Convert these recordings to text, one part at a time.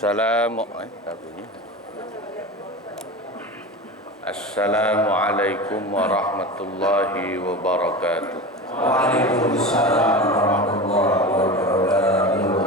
Assalamualaikum warahmatullahi wabarakatuh. Waalaikumsalam warahmatullahi wabarakatuh.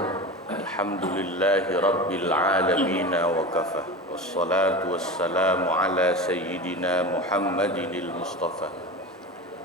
Alhamdulillahi rabbil alamin wa kafa. Wassalatu wassalamu ala sayyidina Muhammadinil Mustafa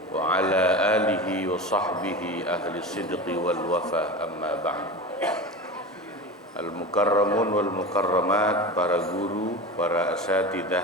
wa ala alihi wa sahbihi ahli sidqi wal wafa, amma ba'd. Al-mukarramun wal mukarramat, para guru, para asatidah,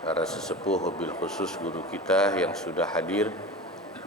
para sesepuh, bil khusus guru kita yang sudah hadir,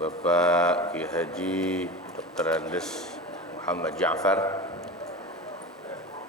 Bapak Ki Haji Dr. Andes Muhammad Ja'far,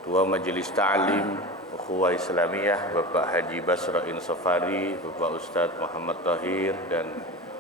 Ketua Majelis Ta'lim Ukhuwah Islamiyah, Bapak Haji Basra Insofari, Bapak Ustadz Muhammad Tahir, dan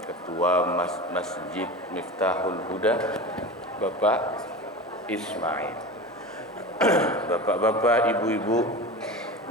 Ketua Masjid Miftahul Huda, Bapak Ismail. Bapak-bapak, ibu-ibu,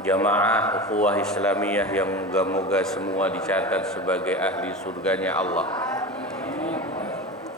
jamaah ukhuwah Islamiyah yang moga-moga semua dicatat sebagai ahli surganya Allah.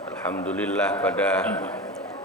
Alhamdulillah, pada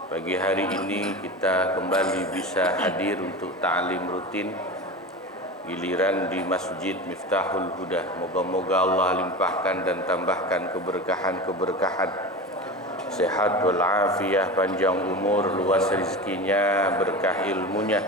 pagi hari ini kita kembali bisa hadir untuk ta'lim rutin giliran di Masjid Miftahul Huda. Moga-moga Allah limpahkan dan tambahkan keberkahan-keberkahan, sehat walafiat, panjang umur, luas rezekinya, berkah ilmunya,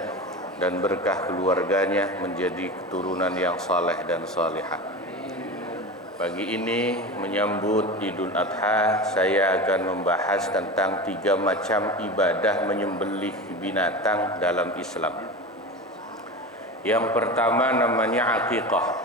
dan berkah keluarganya, menjadi keturunan yang saleh dan salihah. Pagi ini menyambut Idul Adha, saya akan membahas tentang 3 macam ibadah menyembelih binatang dalam Islam. Yang pertama namanya aqiqah,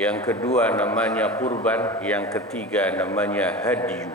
yang kedua namanya kurban, yang ketiga namanya hadyu.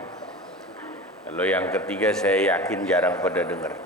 Kalau yang ketiga saya yakin jarang pada dengar.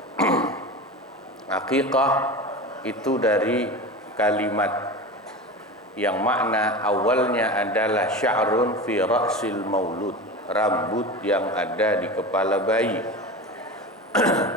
Aqiqah itu dari kalimat yang makna awalnya adalah sya'run fi ra'sil maulud, rambut yang ada di kepala bayi.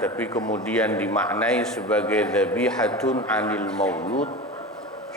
Tapi kemudian dimaknai sebagai dhabihatun 'anil maulud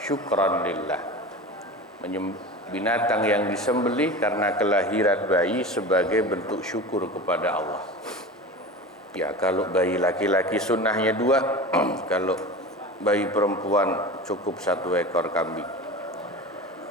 syukran lillah, binatang yang disembelih karena kelahiran bayi sebagai bentuk syukur kepada Allah. Ya, kalau bayi laki-laki sunnahnya 2, kalau bayi perempuan cukup 1 ekor kambing.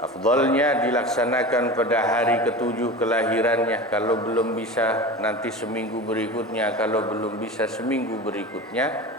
Afdalnya dilaksanakan pada hari ke-7 kelahirannya, kalau belum bisa nanti seminggu berikutnya, kalau belum bisa seminggu berikutnya,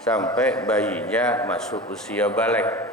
sampai bayinya masuk usia balik.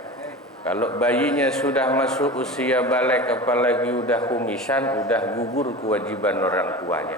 Kalau bayinya sudah masuk usia balik, apalagi udah kumisan, udah gugur kewajiban orang tuanya.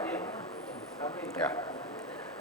Ya.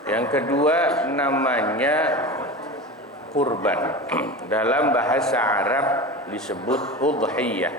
Yang kedua namanya kurban. Dalam bahasa Arab disebut udhiyah.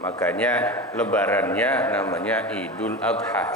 Makanya lebarannya namanya Idul Adha.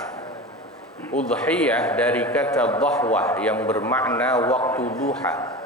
Udhiyah dari kata dhahwah yang bermakna waktu duha.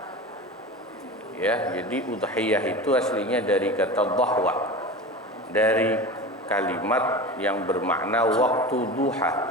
Ya, jadi udhiyah itu aslinya dari kata dhahwa, dari kalimat yang bermakna waktu duha.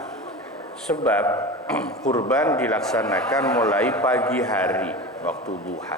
Sebab kurban dilaksanakan mulai pagi hari, waktu duha.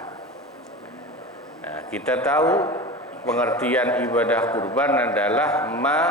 Nah, kita tahu pengertian ibadah kurban adalah ma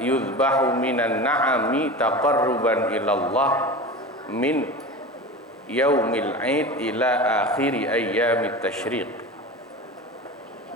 yuzbahu minan na'ami taqarruban ilallah min yaumil 'id ila akhiri ayyamit tasyriq.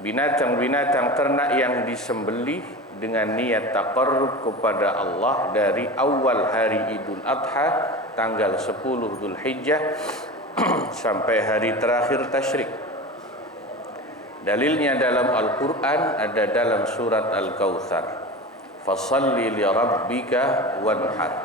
Binatang-binatang ternak yang disembelih dengan niat taqarrub kepada Allah dari awal hari Idul Adha tanggal 10 Dzulhijjah sampai hari terakhir tasyrik. Dalilnya dalam Al-Qur'an ada dalam surat Al-Kautsar. Fashalli li rabbika wanhar.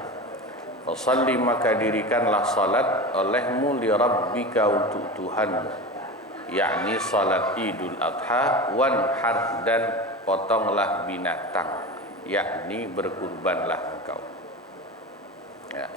Fasalli, maka dirikanlah salat olehmu, li rabbika, untuk Tuhanmu, yakni salat Idul Adha, wanhar, dan potonglah binatang, yakni berkurbanlah engkau. Ya.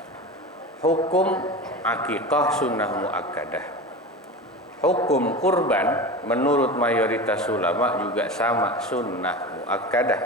Hukum akikah sunnah muakkadah. Hukum kurban menurut mayoritas ulama juga sama, sunnah muakkadah.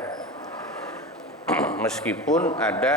Meskipun ada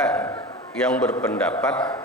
yang berpendapat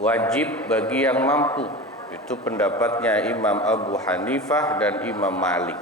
wajib bagi yang mampu. Itu pendapatnya Imam Abu Hanifah dan Imam Malik.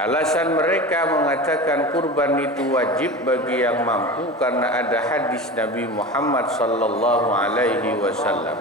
Alasan mereka mengatakan kurban itu wajib bagi yang mampu karena ada hadis Nabi Muhammad sallallahu alaihi wasallam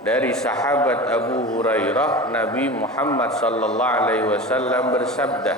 dari sahabat Abu Hurairah, Nabi Muhammad sallallahu alaihi wasallam bersabda,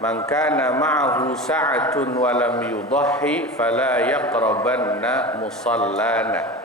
"Man kana ma'ahu sa'atun wa lam yudhhi fala yaqrabanna musallana."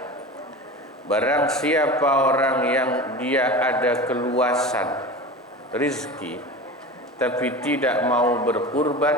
Barang siapa orang yang dia ada keluasan rizki tapi tidak mau berkurban,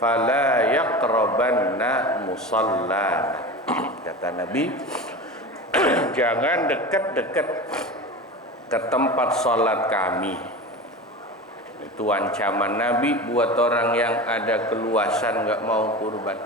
fala yaqrabanna musallana. Kata Nabi, jangan dekat-dekat ke tempat salat kami. Itu ancaman Nabi buat orang yang ada keluasan nggak mau kurban.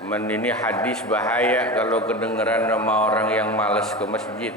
Ini hadis bahaya kalau kedengeran sama orang yang malas ke masjid.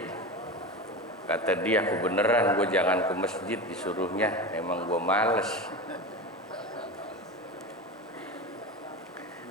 Kata dia, aku beneran gue jangan ke masjid disuruhnya, emang gue males.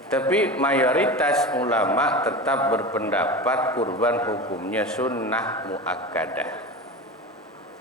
Tapi mayoritas ulama tetap berpendapat kurban hukumnya sunnah muakkadah.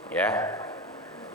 Ya.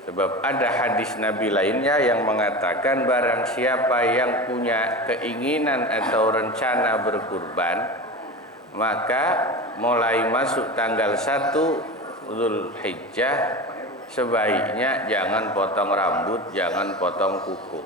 Sebab ada hadis Nabi lainnya yang mengatakan barang siapa yang punya keinginan atau rencana berkurban, maka mulai masuk tanggal 1 Zulhijjah sebaiknya jangan potong rambut, jangan potong kuku.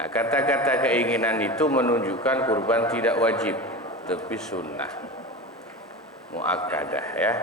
Nah, kata-kata keinginan itu menunjukkan kurban tidak wajib, tapi sunnah muakkadah ya.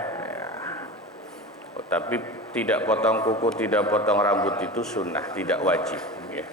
Tapi tidak potong kuku, tidak potong rambut itu sunnah, tidak wajib ya.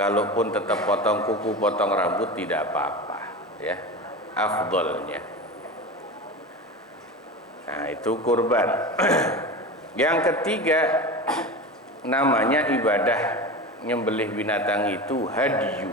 Kalaupun tetap potong kuku, potong rambut tidak apa-apa ya, afdolnya. Nah, itu kurban. Yang ketiga namanya ibadah nyembelih binatang itu hadyu.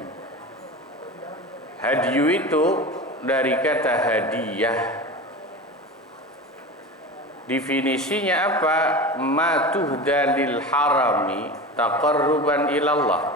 Hadyu itu dari kata hadiah. Definisinya apa? Ma tuhdalil harami taqarruban ilallah.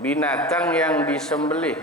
Binatang yang disembelih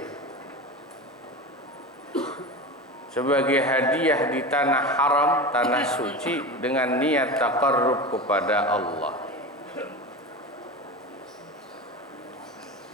sebagai hadiah di tanah haram, tanah suci dengan niat taqarrub kepada Allah.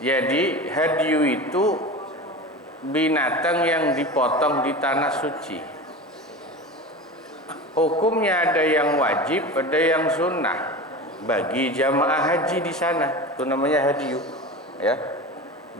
Jadi hadyu itu binatang yang dipotong di tanah suci. Hukumnya ada yang wajib, ada yang sunnah bagi jamaah haji di sana. Itu namanya hadyu, ya.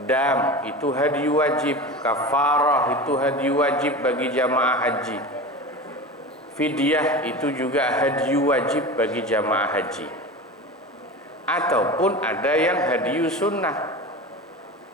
Dam itu hadyu wajib, kafarah itu hadyu wajib bagi jamaah haji. Fidyah itu juga hadyu wajib bagi jamaah haji. Ataupun ada yang hadyu sunnah.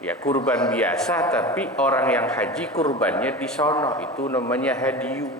Ya kurban biasa tapi orang yang haji kurbannya di sono, itu namanya hadyu.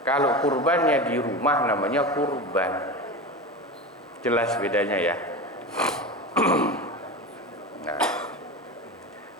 Kalau kurbannya di rumah namanya kurban. Jelas bedanya ya. Nah,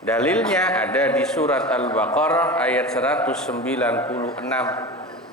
dalilnya ada di surat Al-Baqarah ayat 196.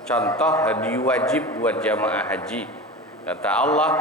Contoh hadyu wajib buat jamaah haji. Kata Allah,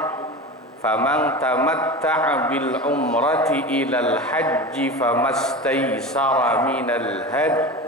"Faman tamatta'a bil umrati ilal hajji famastaysara minal hadi."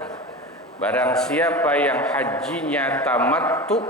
Barang siapa yang hajinya tamattu,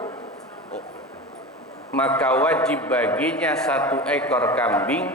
maka wajib baginya 1 ekor kambing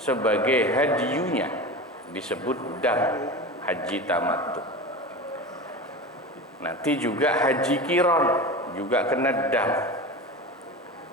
sebagai hadiyunya, disebut dam, haji tamattu. Nanti juga haji kiron juga kena dam.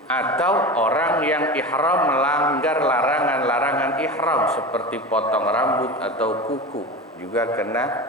Atau orang yang ihram melanggar larangan-larangan ihram seperti potong rambut atau kuku juga kena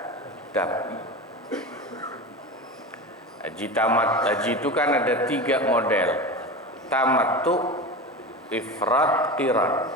dam. Haji itu kan ada 3 model. Tamattu, ifrad, qiran.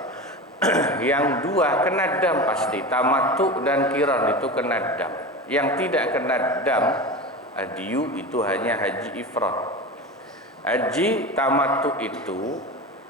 Yang 2 kena dam pasti. Tamattu dan qiran itu kena dam. Yang tidak kena dam, hadyu itu hanya haji ifrad. Haji tamattu itu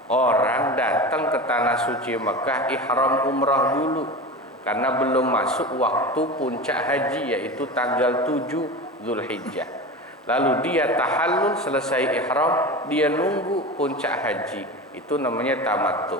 orang datang ke tanah suci Mekah ihram umrah dulu karena belum masuk waktu puncak haji, yaitu tanggal 7 Zulhijjah. Lalu dia tahallul, selesai ihram, dia nunggu puncak haji. Itu namanya tamattu,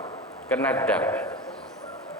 kena dam.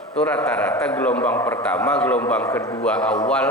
Itu rata-rata gelombang pertama, gelombang kedua awal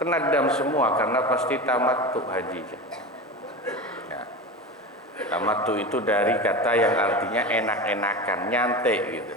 kena dam semua karena pasti tamattu hajinya. Ya. Tamattu itu dari kata yang artinya enak-enakan, nyantai gitu.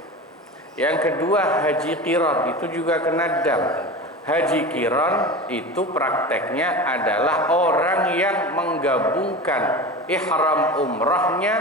Yang kedua haji qiran itu juga kena dam. Haji qiran itu prakteknya adalah orang yang menggabungkan ihram umrahnya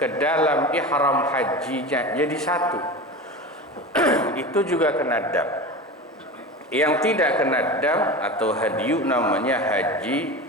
ke dalam ihram hajinya jadi satu. Itu juga kena dam. Yang tidak kena dam atau hadiyu namanya haji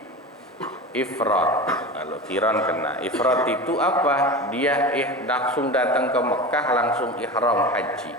ifrat. Kalau qiran kena. Ifrat itu apa? Dia langsung datang ke Mekah langsung ihram haji.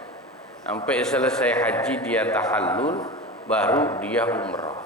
Sampai selesai haji dia tahallul, baru dia umrah.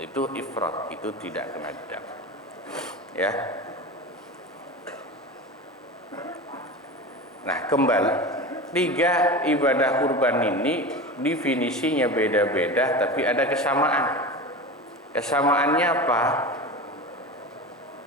Itu ifrat, itu tidak kena dam. Ya. Nah, kembali 3 ibadah kurban ini definisinya beda-beda tapi ada kesamaan. Kesamaannya apa?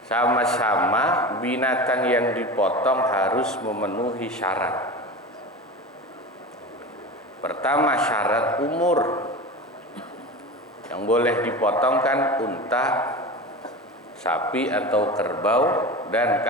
Sama-sama binatang yang dipotong harus memenuhi syarat. Pertama, syarat umur. Yang boleh dipotong kan unta, sapi atau kerbau dan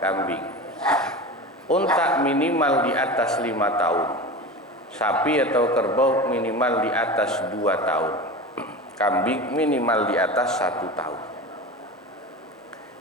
kambing. Unta minimal di atas 5 tahun. Sapi atau kerbau minimal di atas 2 tahun. Kambing minimal di atas 1 tahun.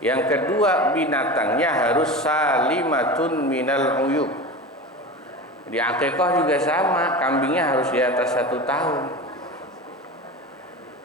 Yang kedua, binatangnya harus salimatun minal uyub. Di akikah juga sama, kambingnya harus di atas 1 tahun.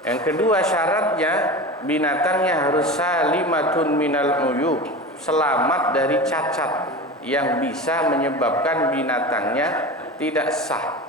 Yang kedua syaratnya, binatangnya harus salimatun minal uyub, selamat dari cacat yang bisa menyebabkan binatangnya tidak sah.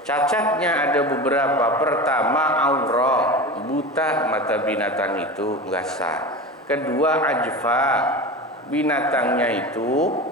Cacatnya ada beberapa. Pertama, aura, buta mata binatang itu enggak sah. Kedua, ajfa, binatangnya itu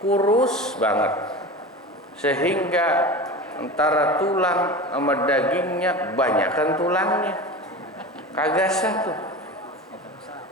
kurus banget sehingga antara tulang sama dagingnya banyakkan tulangnya, kagak sah tuh.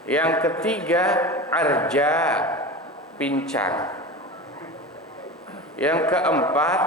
Yang ketiga, arja, pincang. Yang keempat,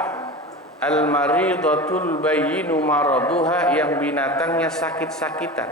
al-maridatul bayyinu maraduha, yang binatangnya sakit-sakitan.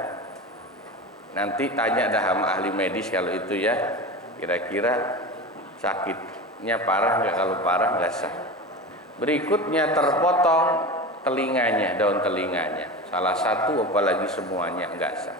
Nanti tanya dah sama ahli medis kalau itu ya, kira-kira sakitnya parah nggak? Kalau parah nggak sah. Berikutnya terpotong telinganya, daun telinganya. Salah satu apalagi semuanya nggak sah.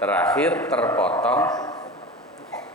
Terakhir terpotong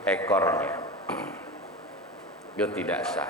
ekornya. Itu tidak sah.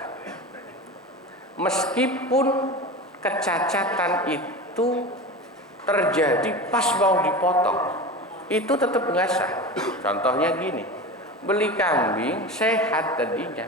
Meskipun kecacatan itu terjadi pas mau dipotong, itu tetap nggak sah. Contohnya gini, beli kambing sehat tadinya,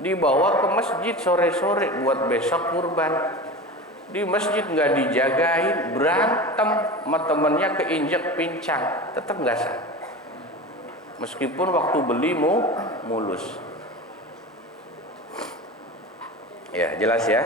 dibawa ke masjid sore-sore buat besok kurban. Di masjid nggak dijagain, berantem sama temennya, keinjek pincang, tetap nggak sah. Meskipun waktu beli mulus. Ya, jelas ya.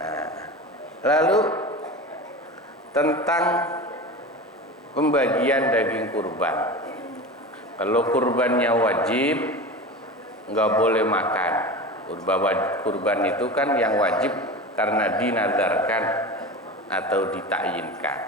Nah, lalu tentang pembagian daging kurban. Kalau kurbannya wajib, nggak boleh makan. Kurban itu kan yang wajib karena dinadarkan atau ditakyyinkan.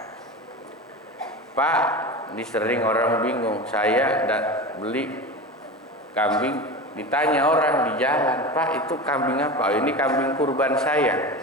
Pak, sering orang bingung. Saya beli kambing, ditanya orang di jalan, Pak itu kambing apa? Ini kambing kurban saya.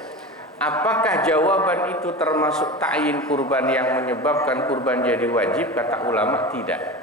Apakah jawaban itu termasuk takyin kurban yang menyebabkan kurban jadi wajib? Kata ulama, tidak.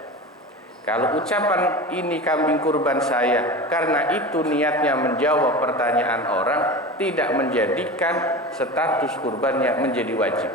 Kalau ucapan ini kambing kurban saya, karena itu niatnya menjawab pertanyaan orang, tidak menjadikan status kurbannya menjadi wajib.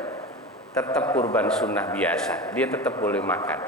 Tetap kurban sunnah biasa, dia tetap boleh makan.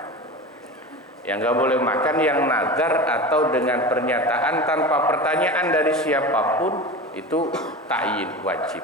Yang nggak boleh makan yang nazar atau dengan pernyataan tanpa pertanyaan dari siapapun, itu takyin wajib.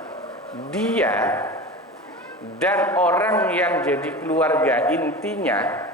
Dia dan orang yang jadi keluarga intinya,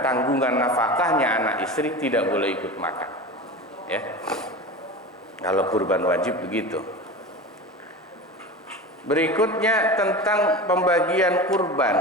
tanggungan nafkahnya anak istri, tidak boleh ikut makan. Ya, kalau kurban wajib begitu. Berikutnya tentang pembagian kurban.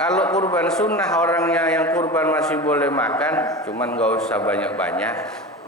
Kalau kurban sunnah, orangnya yang kurban masih boleh makan, cuman nggak usah banyak-banyak.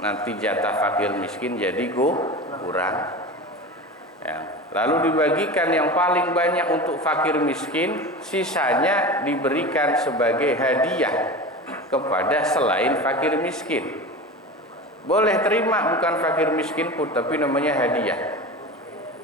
Nanti jatah fakir miskin jadi kurang. Ya. Lalu dibagikan yang paling banyak untuk fakir miskin, sisanya diberikan sebagai hadiah kepada selain fakir miskin. Boleh terima bukan fakir miskin pun, tapi namanya hadiah.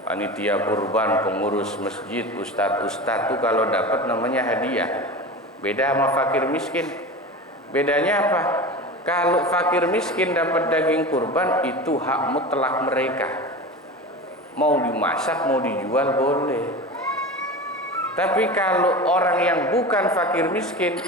panitia kurban, pengurus masjid, ustadz tuh kalau dapat namanya hadiah. Beda sama fakir miskin. Bedanya apa? Kalau fakir miskin dapat daging kurban itu hak mutlak mereka. Mau dimasak, mau dijual boleh. Tapi kalau orang yang bukan fakir miskin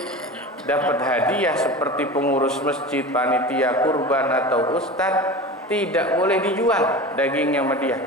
dapat hadiah seperti pengurus masjid, panitia kurban atau ustadz, tidak boleh dijual dagingnya sama dia.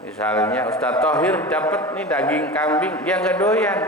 Misalnya Ustadz Thohir dapat nih daging kambing, dia nggak doyan.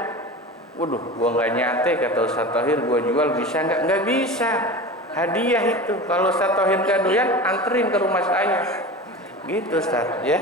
Waduh, gua nggak nyate, kata Ustadz Thohir, gua jual bisa nggak? Nggak bisa. Hadiah itu. Kalau Ustadz Thohir nggak doyan, anterin ke rumah saya. Gitu Ustadz, ya.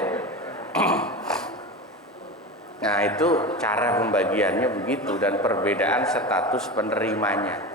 Nah itu cara pembagiannya begitu, dan perbedaan status penerimanya.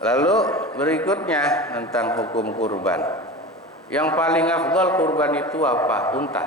Lalu berikutnya tentang hukum kurban. Yang paling afdal kurban itu apa? Unta.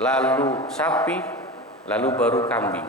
Lalu sapi, lalu baru kambing.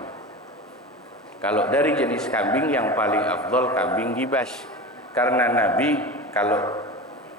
Kalau dari jenis kambing yang paling afdal kambing gibas. Karena Nabi kalau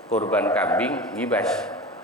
kurban kambing gibas,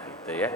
gitu ya.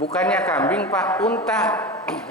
Bukannya kambing Pak, unta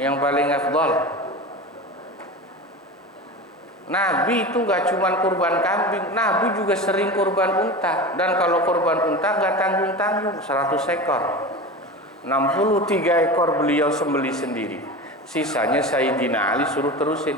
yang paling afdal. Nabi itu gak cuma kurban kambing, Nabi juga sering kurban unta. Dan kalau kurban unta gak tanggung-tanggung, 100 ekor, 63 ekor beliau sembelih sendiri. Sisanya Sayyidina Ali suruh terusin.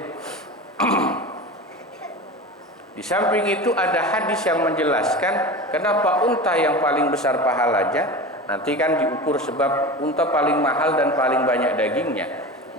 Di samping itu ada hadis yang menjelaskan kenapa unta yang paling besar pahalanya. Nanti kan diukur sebab unta paling mahal dan paling banyak dagingnya,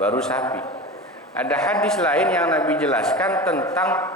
baru sapi. Ada hadis lain yang Nabi jelaskan tentang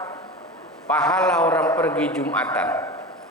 pahala orang pergi Jumatan.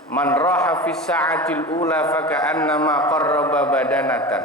Man raha fi sa'atil ula faka'annama qarraba badanatan.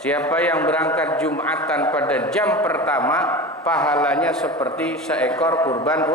Siapa yang berangkat Jumatan pada jam pertama, pahalanya seperti seekor kurban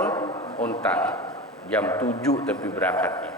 unta. Jam 7 tapi berangkatnya.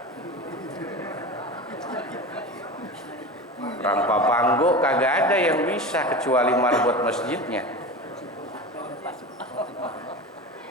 Orang Papanggo kagak ada yang bisa kecuali marbot masjidnya.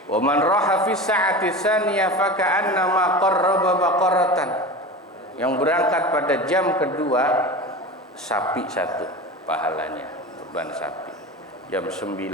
Wa man raha fi sa'ati tsaniyah faka'annama qarraba baqaratan. Yang berangkat pada jam kedua, sapi satu pahalanya, kurban sapi. Jam 9.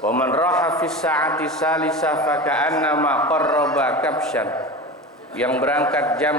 Wa man raha fi sa'ati tsalisah faka'annama qarraba kabsyan. Yang berangkat jam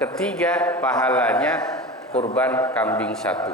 ketiga, pahalanya kurban kambing satu.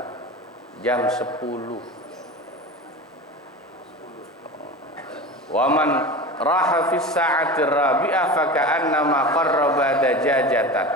Jam 10. Wa man raha fi sa'ati rabi'ah faka'annama qarraba dajajatan.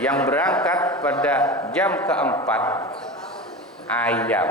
Yang berangkat pada jam keempat, ayam.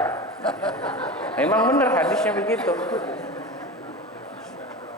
Memang benar hadisnya begitu.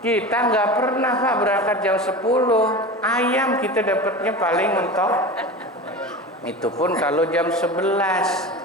Kita nggak pernah Pak berangkat jam 10, ayam kita dapatnya paling mentok. Itu pun kalau jam 11.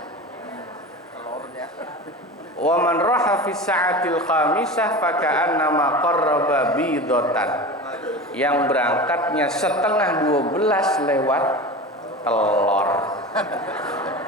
Wa man raha fi sa'atil khamisah faka'annama qarraba bidatan. Yang berangkatnya setengah 12 lewat telur.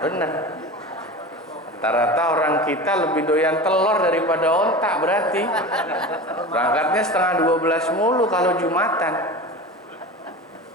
Benar. Rata-rata orang kita lebih doyan telur daripada onta berarti. Berangkatnya setengah 12 mulu kalau Jumatan.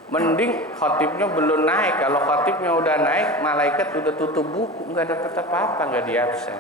Mending khotibnya belum naik. Kalau khotibnya udah naik, malaikat udah tutup buku, nggak dapat apa-apa, nggak diabsen.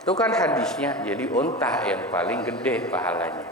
Itu kan hadisnya. Jadi unta yang paling gede pahalanya.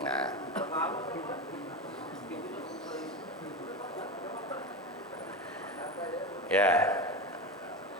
Nah, ya,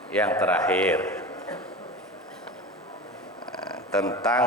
yang terakhir tentang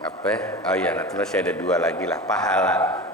apa? Oh ya, nanti masih ada dua lagi lah, pahala.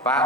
Pak,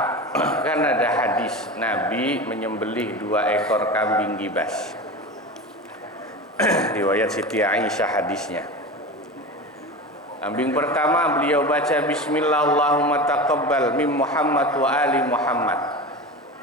kan ada hadis Nabi menyembelih 2 ekor kambing gibas. Riwayat Siti Aisyah hadisnya. Kambing pertama beliau baca Bismillah Allahumma taqabbal min Muhammad wa ali Muhammad.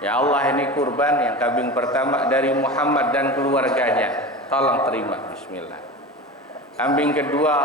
Ya Allah, ini kurban yang kambing pertama dari Muhammad dan keluarganya, tolong terima. Bismillah. Kambing kedua,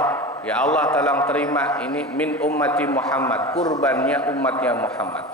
ya Allah tolong terima, ini min ummati Muhammad, kurbannya umatnya Muhammad.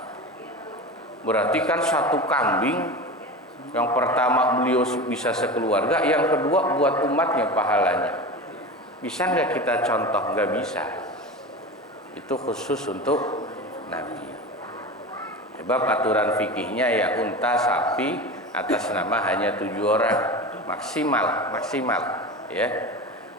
Berarti kan satu kambing, yang pertama beliau bisa sekeluarga, yang kedua buat umatnya pahalanya. Bisa nggak kita contoh? Nggak bisa. Itu khusus untuk Nabi. Sebab aturan fikihnya ya unta, sapi atas nama hanya 7 orang maksimal ya.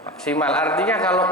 Maksimal artinya kalau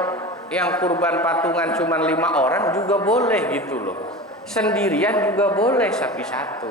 yang kurban patungan cuma 5 orang juga boleh gitu loh. Sendirian juga boleh sapi satu.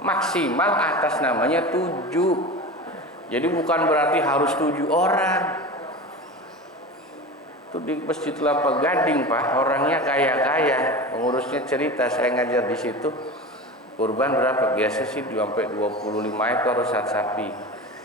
Maksimal atas namanya 7. Jadi bukan berarti harus 7 orang. Itu di Masjid Kelapa Gading Pak, orangnya kaya-kaya, pengurusnya cerita, saya ngajar di situ. Kurban berapa? Biasa sih sampai 25 ekor satu sapi.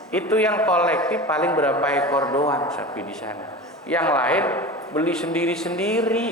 Itu yang kolektif paling berapa ekor doang sapi di sana. Yang lain beli sendiri-sendiri.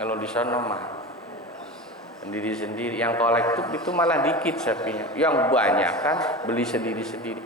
Kalau di sana mah sendiri-sendiri. Yang kolektif itu malah dikit sapinya. Yang banyak kan beli sendiri-sendiri.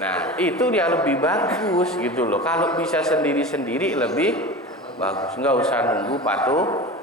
Nah, itu dia lebih bagus gitu loh. Kalau bisa sendiri-sendiri lebih bagus. Nggak usah nunggu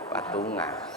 patungan.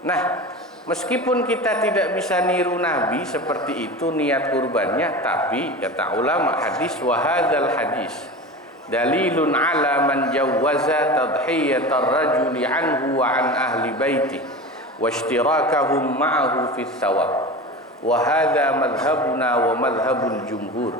Nah, meskipun kita tidak bisa niru Nabi seperti itu niat kurbannya, tapi kata ulama hadis wa hadzal hadis dalilun ala man jawwaza tadhiyatar rajuli anhu wa an ahli baiti wa ishtirakahum ma'ahu fi thawab wa hadza madhhabuna wa madhhabul jumhur.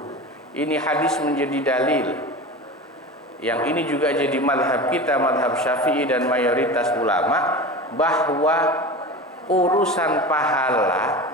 Ini hadis menjadi dalil. Yang ini juga jadi madhab kita, madhab Syafi'i dan mayoritas ulama, bahwa urusan pahala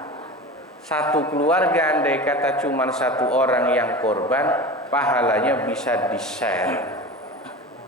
satu keluarga andai kata cuma 1 orang yang korban, pahalanya bisa di-share,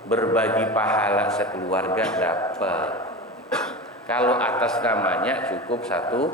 berbagi pahala sekeluarga dapat. Kalau atas namanya cukup 1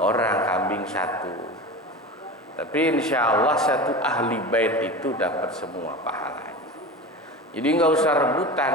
orang, kambing 1. Tapi insya Allah 1 ahli bait itu dapat semua pahalanya. Jadi nggak usah rebutan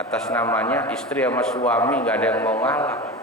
atas namanya, istri sama suami nggak ada yang mau ngalah.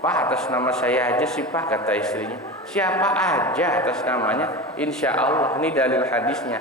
Pak, atas nama saya aja sih Pak, kata istrinya. Siapa aja atas namanya, insya Allah ini dalil hadisnya,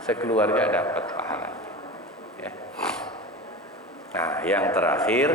sekeluarga dapat pahalanya ya. Nah, yang terakhir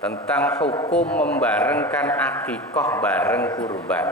tentang hukum membarengkan akikah bareng kurban.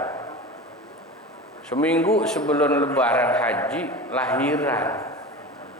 Seminggu sebelum lebaran haji lahiran,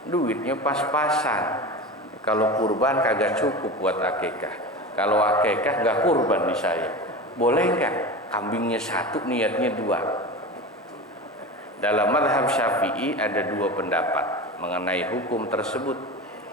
duitnya pas-pasan. Kalau kurban kagak cukup buat akikah. Kalau akikah nggak kurban di saya, boleh nggak? Kambingnya 1, niatnya 2. Dalam mazhab Syafi'i ada 2 pendapat mengenai hukum tersebut.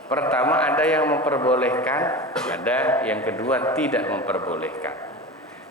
Pertama, ada yang memperbolehkan, ada yang kedua tidak memperbolehkan.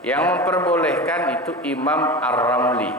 Yang memperbolehkan itu Imam Ar-Ramli.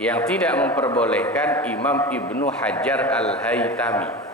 Yang tidak memperbolehkan Imam Ibnu Hajar Al-Haytami.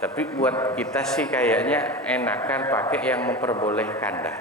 Tapi buat kita sih kayaknya enakan pakai yang memperbolehkan dah.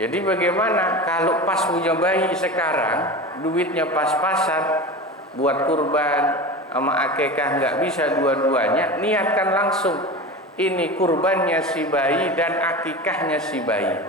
Jadi bagaimana kalau pas punya bayi sekarang, duitnya pas-pasan buat kurban sama akikah nggak bisa dua-duanya, niatkan langsung ini kurbannya si bayi dan akikahnya si bayi.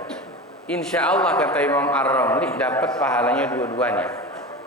Insya Allah kata Imam Ar-Ramli dapat pahalanya dua-duanya,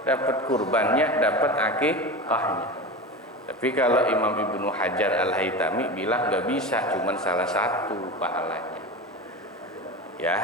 dapat kurbannya, dapat akikahnya. Tapi kalau Imam Ibnu Hajar Al-Haytami bilang nggak bisa, cuma salah satu pahalanya. Ya,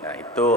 nah itu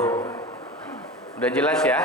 udah jelas ya.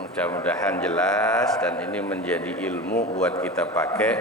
Mudah-mudahan jelas dan ini menjadi ilmu buat kita pakai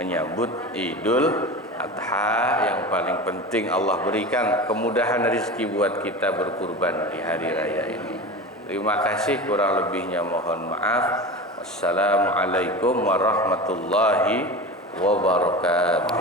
menyambut Idul Adha. Yang paling penting Allah berikan kemudahan rezeki buat kita berkurban di hari raya ini. Terima kasih, kurang lebihnya mohon maaf. Wassalamualaikum warahmatullahi wabarakatuh.